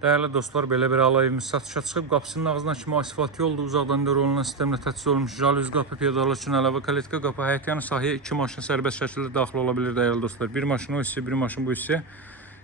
Değerli dostlar, belə bir hala evimiz satışa çıxıb. Qapısının ağzından kimi asfalt yoldur. Uzaqdan da olunan sistemlə təchiz olunmuş jalüzi qapı, pedalı üçün əlavə kaletka qapı, həyətyanı sahəyə 2 maşın sərbəst şəkildə daxil ola bilir değerli dostlar. Bir maşın o hissə, bir maşın bu hissə.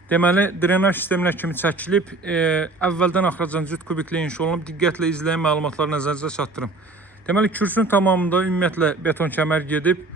Deməli, drenaj sisteminə kimi çəkilib, əvvəldən axıracan cüt kubiklə inşa olunub. Diqqətlə izləyən məlumatları nəzərinizə çatdırım. Deməli, kürsünün tamamında ümumiyyətlə beton kəmər gedib.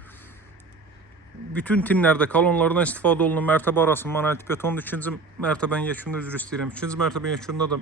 Bütün tinlərdə kolonlardan istifadə olunur. Mərtəbə arası monolit betondur. İkinci mərtəbənin yekunda üzr istəyirəm. İkinci mərtəbənin yekunda da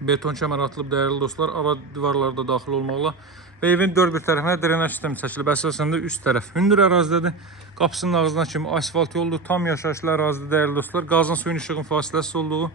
beton kəmər atılıb değerli dostlar. Ara divarlarda daxil olmaqla. Və evin dörd bir tərəfinə drenaj sistemi çəkilib. Əsasən də üst tərəf hündür ərazidədir. Qapısının ağzına kimi asfalt yoldur. Tam yaşayışlı ərazidə değerli dostlar. Qazın suyun işığın fasiləsiz olduğu,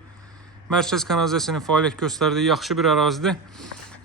mərkəz kanalizasiyasının fəaliyyət göstərdiyi yaxşı bir ərazidir.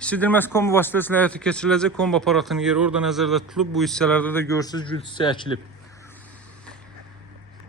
İsidilməz kombi vasitəsilə həyata keçiriləcək kombi aparatının yeri orada nəzərdə tutulub. Bu hissələrdə də görürsünüz gül çiçəyi əkilib.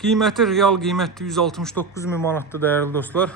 Qiyməti real qiymətdir 169 min manatdır değerli dostlar.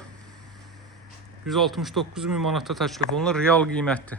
169 min manatda təklif olunur. Real qiymətdir.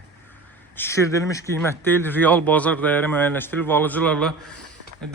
Şişirdilmiş qiymət deyil, real bazar dəyəri müəyyənləşdirilib. Alıcılarla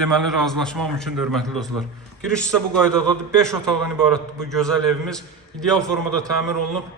deməli razılaşmaq mümkündür hörmətli dostlar. Giriş isə bu qaydadadır. 5 otaqdan ibarətdir bu gözəl evimiz. İdeal formada təmir olunub.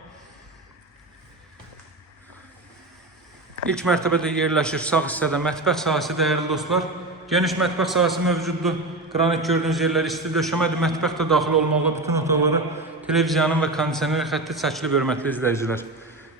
İlk mərtəbədə yerləşir sağ hissədə mətbəx sahəsi değerli dostlar. Geniş mətbəx sahəsi mövcuddur. Qranit gördüyünüz yerlər isti döşəmədir. Mətbəx də daxil olmaqla bütün otaqları televiziyanın və kondisioner xətti çəkilib hörmətli izləyicilər.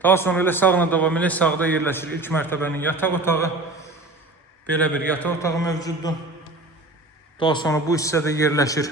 Daha sonra elə sağla davam elə sağda yerləşir ilk mərtəbənin yataq otağı. Belə bir yataq otağı mövcuddur. Daha sonra bu hissədə yerləşir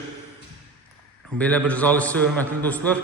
belə bir zal hissə hörmətli dostlar.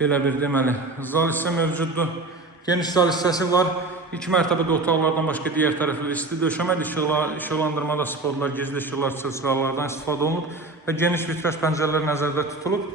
Belə bir deməli zal hissə mövcuddur. Geniş zal hissəsi var. İki mərtəbədə otaqlardan başqa digər tərəfdə isti döşəməli işıqlandırmada spotlar, gizli işıqlar, çılçıralardan istifadə olunub və geniş vitraj pəncərələr nəzərdə tutulub.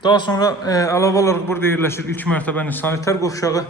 Daha sonra əlavə olaraq burada yerləşir ilk mərtəbənin sanitar qovşağı.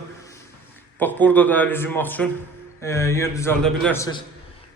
Bax, burada da əl yumaq üçün yer düzəldə bilərsiniz.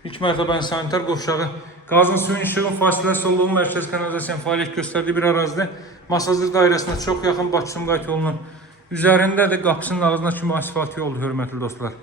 İlk mərtəbənin sanitar qovşağı. Qazın suyun işığın fasiləsi olduğu mərkəz kanalizasiyasının fəaliyyət göstərdiyi bir ərazidə masajır dairəsinə çox yaxın Bakı-Sumqayıt yolunun üzərində də qapısının ağzına kimi asfalt yoldur hörmətli dostlar.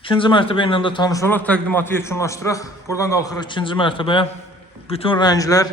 İkinci mərtəbə ilə də tanış olaq, təqdimatı yekunlaşdıraq. Buradan qalxırıq ikinci mərtəbəyə. Bütün rənglər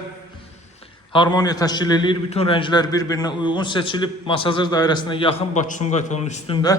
harmoniya təşkil edir. Bütün rənglər bir-birinə uyğun seçilib. Masajır dairəsinə yaxın Bakı-Sumqayıt yolunun üstündə.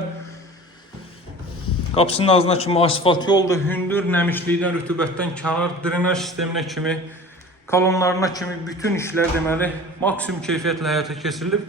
Qapısının ağzına kimi asfalt yoldur. Hündür, nəmişlikdən, rütubətdən kənar, drenaj sisteminə kimi, kolonlarına kimi bütün işlər deməli maksimum keyfiyyətlə həyata keçirilib.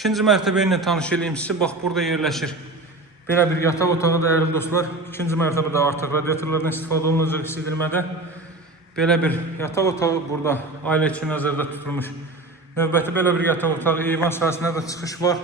İkinci mərtəbə ilə tanış edeyim sizi. Bax, burada yerləşir belə bir yataq otağı değerli dostlar. İkinci mərtəbədə artıq radiatorlardan istifadə olunacaq isidilmədə. Belə bir yataq otağı burada ailə üçün nəzərdə tutulmuş. Növbəti belə bir yataq otağı, eyvan sahəsinə də çıxış var.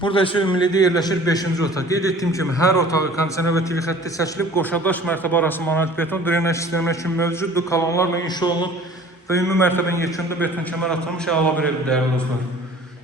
Burada isə ümumilikdə yerləşir 5-ci otaq. Qeyd etdiyim kimi hər otağı kondisioner və TV xətti çəkilib. Qoşadaş mərtəbə arası monolit beton drenaj sistemi üçün mövcuddur. Kolonlarla inşa olunub və ümumi mərtəbənin yekunda beton kəmər atılmış əlavə bir evdir değerli dostlar.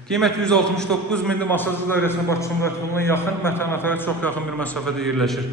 Qiyməti 169 mindir. Masajlı dairəsinə Bakı-Sumqayıt yoluna yaxın, mətənətlərə çox yaxın bir məsafədə yerləşir.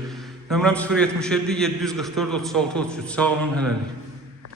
Nömrəm 077 744 36 33. Sağ olun, hələlik.